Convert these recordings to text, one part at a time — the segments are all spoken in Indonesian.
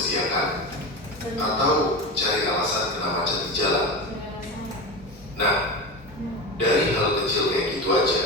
kesiangan atau cari alasan kenapa macet di jalan. Nah, dari hal kecil kayak gitu aja,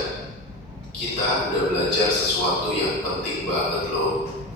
kita udah belajar sesuatu yang penting banget loh,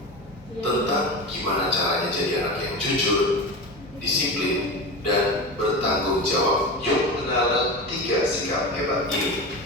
tentang gimana caranya jadi anak yang jujur, disiplin, dan bertanggung jawab. Yuk kenalan 3 sikap hebat ini.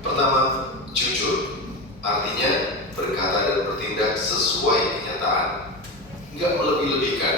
Pertama, jujur. Artinya berkata dan bertindak sesuai kenyataan, nggak melebih-lebihkan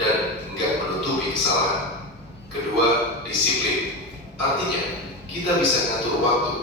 dan nggak menutupi kesalahan. Kedua, disiplin. Artinya kita bisa ngatur waktu,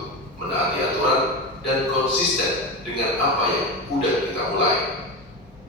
menaati aturan, dan konsisten dengan apa yang udah kita mulai.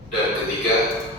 Dan ketiga,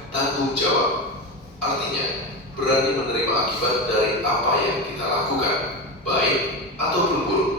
tanggung jawab. Artinya berani menerima akibat dari apa yang kita lakukan, baik ataupun buruk.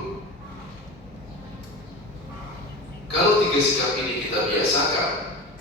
Kalau 3 sikap ini kita biasakan,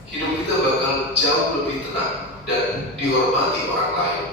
hidup kita bakal jauh lebih tenang dan dihormati orang lain.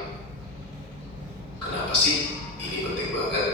Kenapa sih ini penting banget?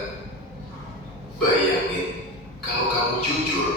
Bayangin, kalau kamu jujur,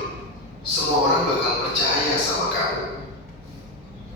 semua orang bakal percaya sama kamu.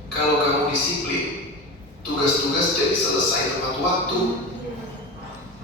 Kalau kamu disiplin, tugas-tugas jadi selesai tepat waktu.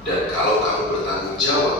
Dan kalau kamu bertanggung jawab,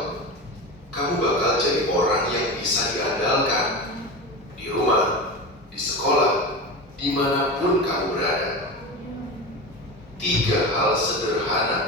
kamu bakal jadi orang yang bisa diandalkan di rumah, di sekolah, dimanapun kamu berada. 3 hal sederhana,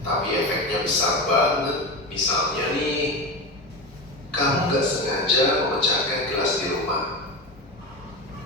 tapi efeknya besar banget. Misalnya nih, kamu gak sengaja memecahkan gelas di rumah.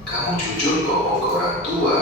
Kamu jujur ngomong ke orang tua,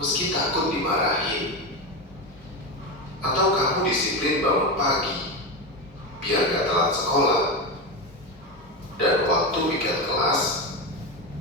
meski takut dimarahin. Atau kamu disiplin bangun pagi, biar gak telat sekolah. Dan waktu piket kelas,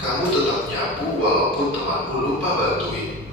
kamu tetap nyapu walaupun temanmu lupa bantuin.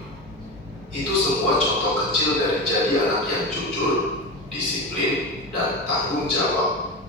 Itu semua contoh kecil dari jadi anak yang jujur, disiplin, dan tanggung jawab.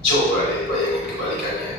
Coba deh bayangin kebalikannya.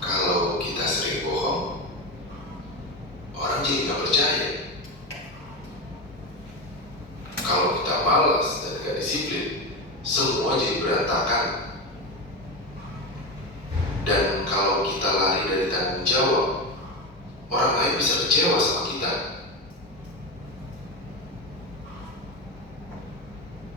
Kalau kita sering bohong, orang jadi gak percaya. Kalau kita malas dan gak disiplin, semua jadi berantakan. Dan kalau kita lari dari tanggung jawab, orang lain bisa kecewa sama kita.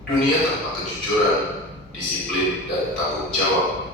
Dunia tanpa kejujuran, disiplin, dan tanggung jawab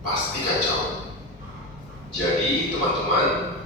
pasti kacau. Jadi teman-teman,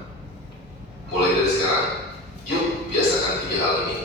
mulai dari sekarang, yuk biasakan 3 hal ini.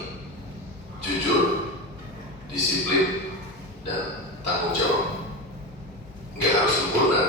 Jujur, disiplin, dan tanggung jawab. Nggak harus sempurna,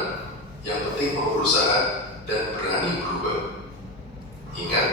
yang penting mau berusaha dan berani berubah. Ingat,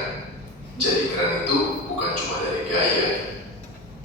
jadi keren itu bukan cuma dari gaya,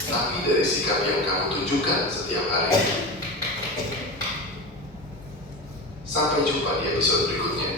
tapi dari sikap yang kamu tunjukkan setiap hari. Sampai jumpa di episode berikutnya.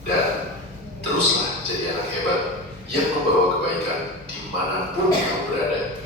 Dan teruslah jadi anak hebat yang membawa kebaikan dimanapun kamu berada.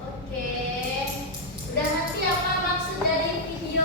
Oke, udah ngerti apa maksud dari video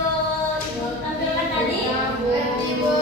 Ibu tampilkan tadi? Ngerti, Bu.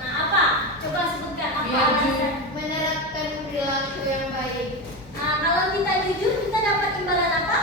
Nah, apa? Coba sebutkan apa Biar alasan. menerapkan perilaku yang baik, Nah, kalau kita jujur, kita dapat imbalan apa?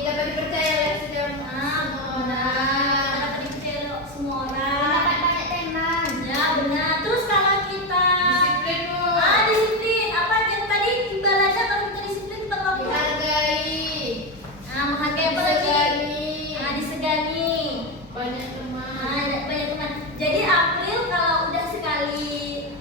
dapat dipercaya oleh semua Kita orang. dapat dipercaya oleh semua orang. Dapat banyak teman. Ya, benar. Terus kalau kita Disiplin, Bu. disiplin. Apa yang tadi imbalannya kalau kita disiplin tepat waktu? Dihargai. Nah, menghargai apa lagi? Disegani. Nah, disegani. Banyak teman. Nah, banyak teman. Jadi April kalau udah sekali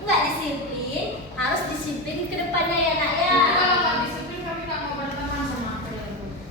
nggak disiplin, harus disiplin ke depannya ya nak ya. Kalau nggak disiplin, kami nggak mau berteman sama April.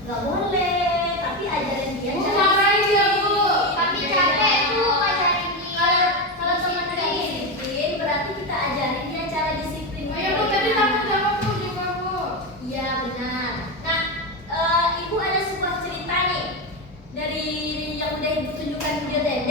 Nggak boleh, tapi ajaran dia. Bu, cara marahin dia, disiplin. Bu. Kami Iya. capek, Bu, ajarin dia. Kalau teman nggak disiplin, berarti kita ajarin dia cara disiplin. Ayo, Bu, tadi tanggung jawab, Bu, juga, Bu. Iya benar. Nah, Ibu ada sebuah cerita nih dari yang udah Ibu tunjukkan video tadi.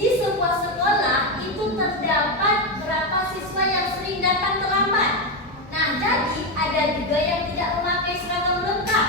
Di sebuah sekolah itu terdapat berapa siswa yang sering datang terlambat. Nah, jadi ada juga yang tidak memakai seragam lengkap.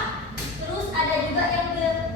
Terus ada juga yang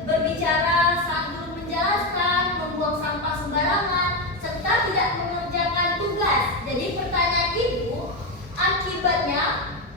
berbicara sambil menjelaskan, membuang sampah sembarangan, serta tidak mengerjakan tugas. Jadi pertanyaan Ibu, akibatnya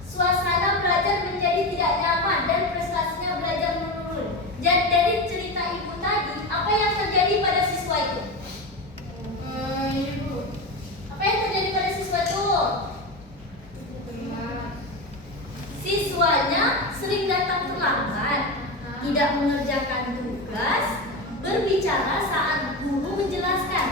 suasana belajar menjadi tidak nyaman dan prestasinya belajar menurun. Dan dari cerita Ibu tadi, apa yang terjadi pada siswa itu? Iya, Bu. Apa yang terjadi pada siswa itu?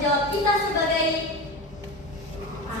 jawab kita sebagai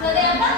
apa?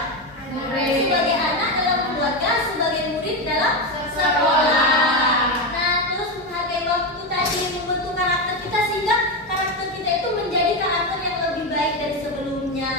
Sebagai anak dalam keluarga, sebagai murid dalam sekolah. Nah, terus menghargai waktu tadi, membentuk karakter kita sehingga karakter kita itu menjadi karakter yang lebih baik dari sebelumnya.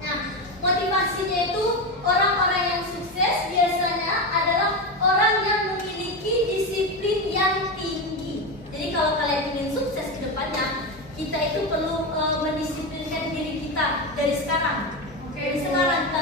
Nah, motivasinya itu orang-orang yang sukses biasanya adalah orang yang memiliki disiplin yang tinggi. Jadi kalau kalian ingin sukses ke depannya, kita itu perlu mendisiplinkan diri kita dari sekarang. Dari sekarang kita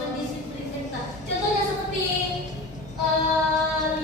mendisiplinkan kita. Contohnya seperti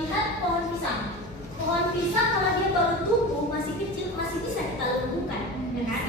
lihat pohon pisang. Pohon pisang kalau dia baru tumbuh masih kecil masih bisa kita lumpuhkan, ya kan?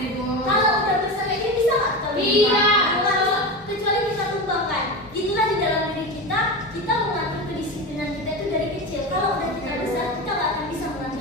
Kalau udah besar ini bisa nggak kita lumpuhkan? Kecuali kita tumbangkan. Itulah di dalam diri kita mengatur kedisiplinan kita itu dari kecil. Kalau udah kita besar kita nggak akan bisa mengatur.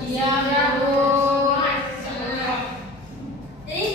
Jadi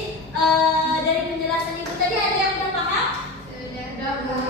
dari penjelasan ibu tadi ada yang udah paham?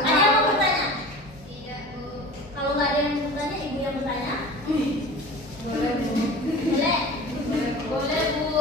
Ada yang mau bertanya? Tidak, Bu. Kalau nggak ada yang mau bertanya, ibu yang bertanya. Boleh, Bu. Boleh? Boleh, Bu.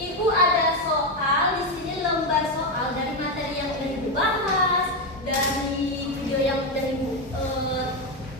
Ibu ada soal di sini, lembar soal dari materi yang udah ibu bahas, dari video yang udah ibu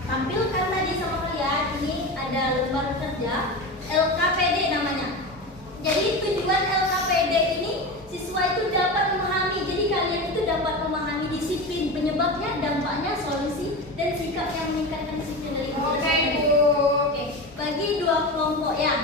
tampilkan tadi sama kalian. Ini ada lembar kerja LKPD namanya. Jadi tujuan LKPD ini siswa itu dapat memahami. Jadi kalian itu dapat memahami disiplin, penyebabnya, dampaknya, solusi, dan sikap yang meningkatkan disiplin dari ibu. Oke, Bu. Oke, bagi dua kelompok ya.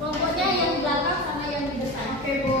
Kelompoknya yang belakang sama yang di depan. Oke, Bu.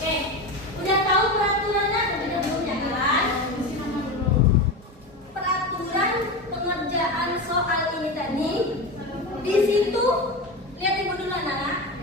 Oke, udah tahu peraturannya udah belum ya kan? Peraturan pengerjaan soal ini tadi di situ lihat ibu dulu anak-anak.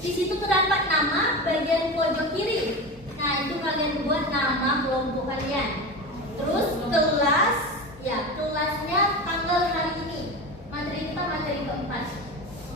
Di situ terdapat nama bagian pojok kiri. Nah, itu kalian buat nama kelompok kalian. Terus kelas, ya kelasnya tanggal hari ini. Materi kita materi keempat.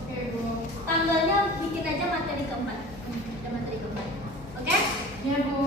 Oke, Bu. Tanggalnya bikin aja materi keempat. Ada materi keempat. Oke? Ya, Bu.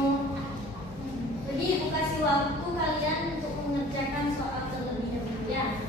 Jadi ibu kasih waktu kalian untuk mengerjakan soal terlebih dahulu ya.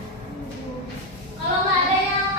Kalau nggak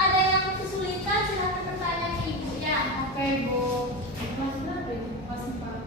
ada yang kesulitan silahkan bertanya ke ibu ya. Oke, Bu. Kelas berapa itu? Kelas 4.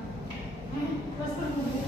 Kelas berapa, Bu?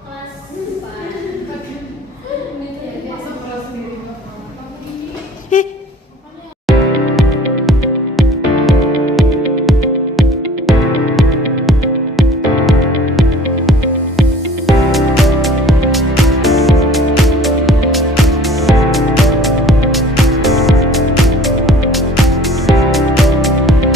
Kelas 4. Ini tuh ya, dia kelas sendiri. Kamu ini.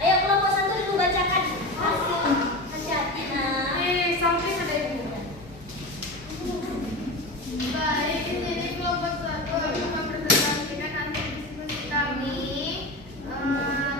Ayo kelompok 1 dulu bacakan hasil. Hati-hati nak. Samping ada ibu. Baik, di sini kelompok 1 akan mempresentasikan hasil diskusi kami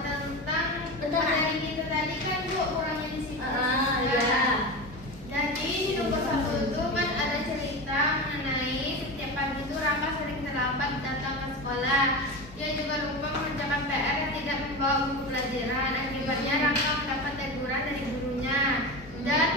tentang materi kita tadi kan Bu, kurangnya disiplin. Ya. Jadi di nomor 1 itu kan ada cerita mengenai setiap pagi itu Raka sering terlambat datang ke sekolah. Dia juga lupa mengerjakan PR dan tidak membawa buku pelajaran. Akibatnya Raka mendapat teguran dari gurunya dan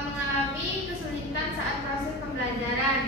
mengalami kesulitan saat proses pembelajaran.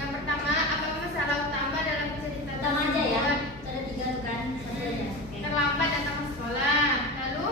Yang pertama, apa masalah utama dalam cerita Utama aja ya. tersebut? Ada 3 tuh kan. Satu aja. Oke. Terlambat datang ke sekolah. Lalu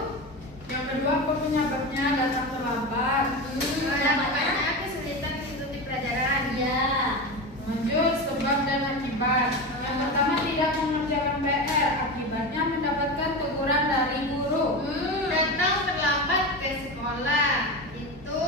Yang kedua, apa penyebabnya datang terlambat? dampaknya kesulitan mengikuti pelajaran. Ya. Lanjut, sebab dan akibat. Yang pertama, tidak mengerjakan PR. Akibatnya mendapatkan teguran dari guru. Datang terlambat ke sekolah itu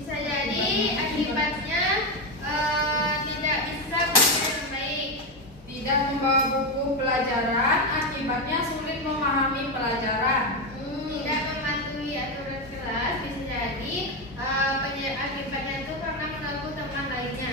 bisa jadi akibatnya tidak bisa belajar dengan baik. Tidak membawa buku pelajaran. Akibatnya sulit memahami pelajaran. Tidak mematuhi aturan kelas bisa jadi akibatnya itu karena mengganggu teman lainnya.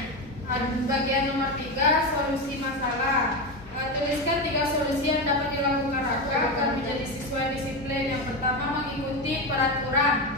Bagian nomor 3, solusi masalah. Tuliskan 3 solusi yang dapat dilakukan Raka agar menjadi siswa disiplin. Yang pertama, mengikuti peraturan.